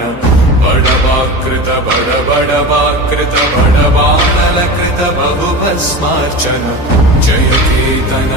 बड़वाकृत बड़वाकृत बड़बाणलकृत बहुभस्मार्चन जय केतन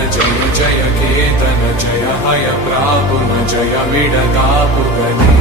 जय केतन जय हय प्रापुन जय मिडदापुगनी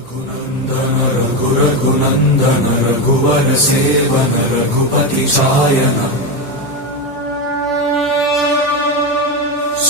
रघुनन्दन रघुरघुनन्दन रघुवर सेवन रघुपति चायन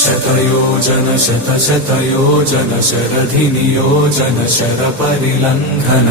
शतयोजन शतशतयोजन शरधि नियोजन शरपरिलङ्घन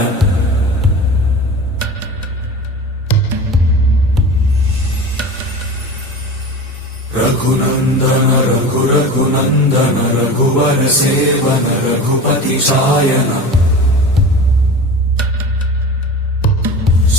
रघुनन्दन रघुरघुनन्दन रघुवर सेवन रघुपति चायन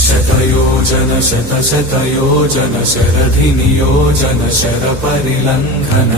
शतयोजन शतशतयोजन शरधि नियोजन शरपरिलङ्घन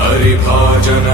हरिभाजन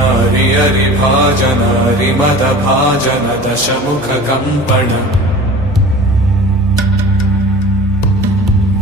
हरिभाजन हरिमदभाजन दशमुख कम्पण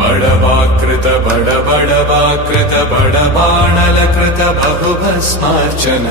बड़वाकृत बड़वाकृत बड़बाणलकृत बहुभस्मार्चन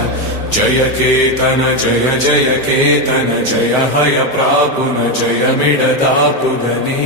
जय केतन जय जय केतन जय हय प्रापुन जय मिडदापुगनी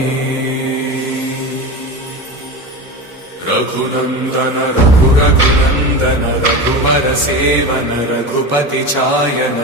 रघुनन्दन रघुरघुनन्दन रघुवर सेवन रघुपति चायन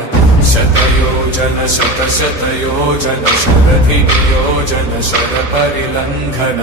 शतयोजन शतशतयोजन शरधि नियोजन शरपरिलङ्घन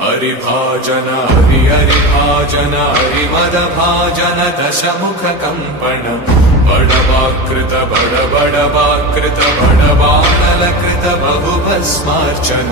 हरिभाजन हरिभाजन हरिमदभाजन दशमुख कम्पण बड़वाकृत बड़वाकृत बड़बाणलकृत बहुभस्मार्चन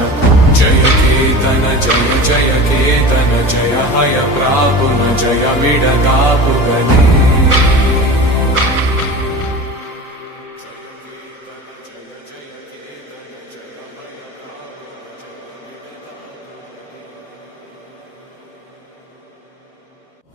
जय केतन जय जय केतन जय हय प्रापुन जय मिडदापुगनी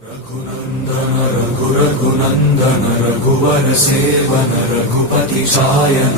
रघुनन्दन रघुरघुनन्दन रघुवर सेवन रघुपति चायन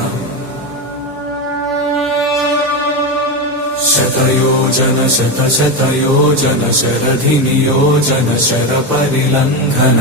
शतयोजन शतशतयोजन शरधि नियोजन शरपरिलङ्घन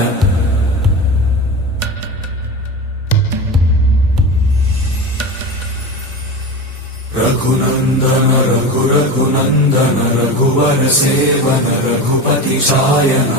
रघुनन्दन रघुरघुनन्दन रघुवर सेवन रघुपति चायन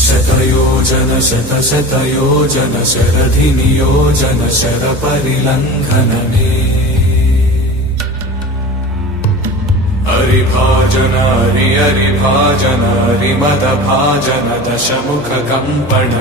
शतयोजन शतशतयोजन शरधि नियोजन शरपरिलङ्घन हरिभाजन हरिभाजन हरिमदभाजन दशमुख कम्पण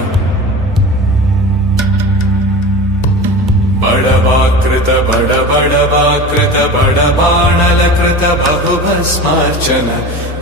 बड़वाकृत बड़वाकृत बड़बाणलकृत बहुभस्मार्चन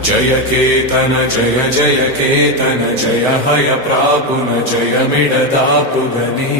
जय केतन जय जय केतन जय हय प्रापुन जय मिडदापुगनी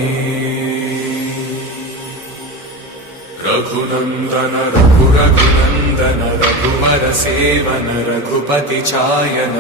रघुनन्दन रघुरघुनन्दन रघुवर सेवन रघुपति चायन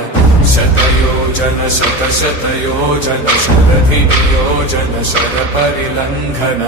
शतयोजन शतशतयोजन शरधि नियोजन शरपरिलङ्घन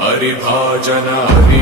हरिभाजन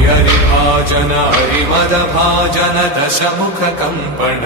हरिभाजन हरिमदभाजन दशमुख कम्पण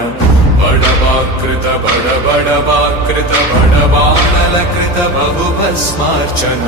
बड़वाकृत बड़वाकृत बड़बाणलकृत बहुभस्मार्चन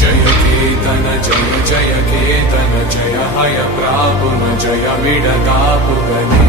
जय केतन जय जय केतन जय हय प्रापुन जय मिडदापुगनी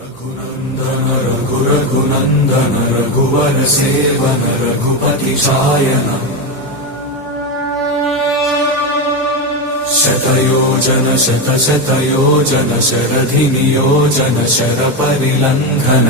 रघुनन्दन रघुरघुनन्दन रघुवर सेवन रघुपति चायन शतयोजन शतशतयोजन शरधि नियोजन शरपरिलङ्घन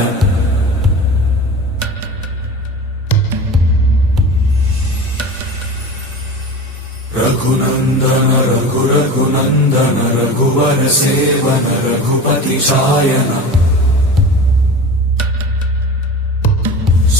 रघुनन्दन रघुरघुनन्दन रघुवर सेवन रघुपति चायन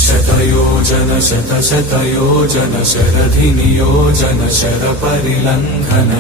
शतयोजन शतशतयोजन शरधि नियोजन शरपरिलङ्घन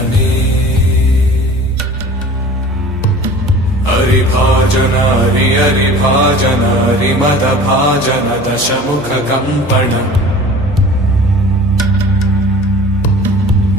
हरिभाजन हरिभाजन हरिमदभाजन दशमुख कम्पण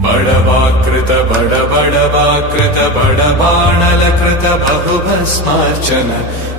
बड़वाकृत बड़वाकृत बड़बाणलकृत बहुभस्मार्चन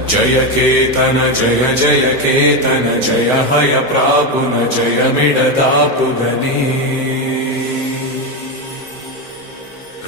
जय केतन जय जय केतन जय हय प्रापुन जय मिडदापुगनी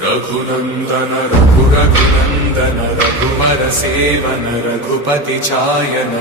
रघुनंदन रघुरघुनंदन रघुवर सेवन रघुपति चायन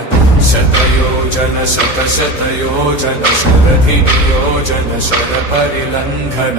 शतयोजन शतशतयोजन शरधियोजन शरपरिलंघन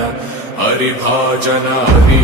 हरिभाजन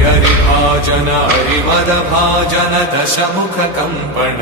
हरिभाजन हरिमदभाजन दशमुख कंपन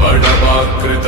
बड़वाकृत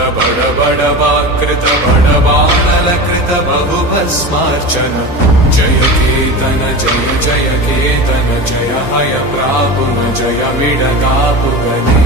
बड़वाकृत बड़बाणलकृत बहुभस्मार्चन जय केतन जय जय केतन जय हय प्रापुन जय मिडदापुगनी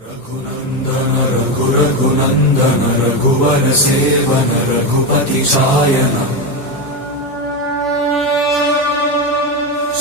रघुनंदन रघुरघुनंदन रघुवर सेवन रघुपति चायन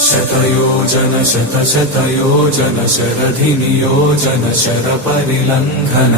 शतयोजन शतशतयोजन शरधिनियोजन शरपरिलंघन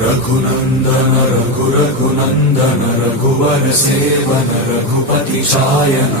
रघुनंदन रघुरघुनंदन रघुवर सेवन रघुपति चायन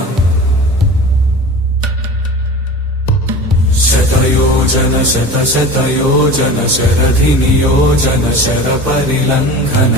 शतयोजन शतशतयोजन शरधिनियोजन शरपरिलंघन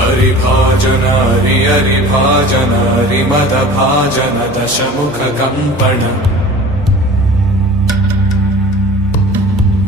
हरिभाजन हरिभाजन हरिमदभाजन दशमुख कंपन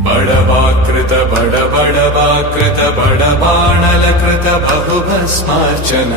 बड़वाकृत बड़वाकृत बड़बाणलकृत बहुभस्मार्चन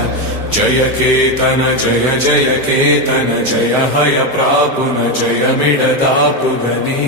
जय केतन जय जय केतन जय हय प्रापुन जय मिडदापुगनी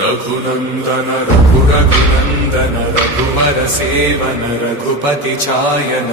रघुनंदन रघुरघुनंदन रघुवर सेवन रघुपति चायन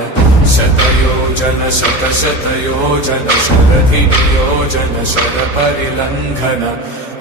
शतयोजन शतशतयोजन शरधियोजन शरपरिलंघन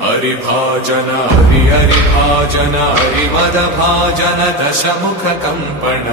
हरिभाजन हरिभाजन हरिमदभाजन दशमुख कंपन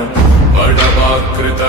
बड़वाकृत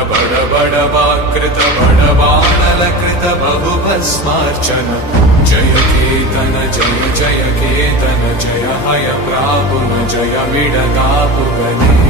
बड़वाकृत बड़बाणलकृत बहुभस्मार्चन जय केतन जय जय केतन जय हय प्रापुन जय मिडदापुगनी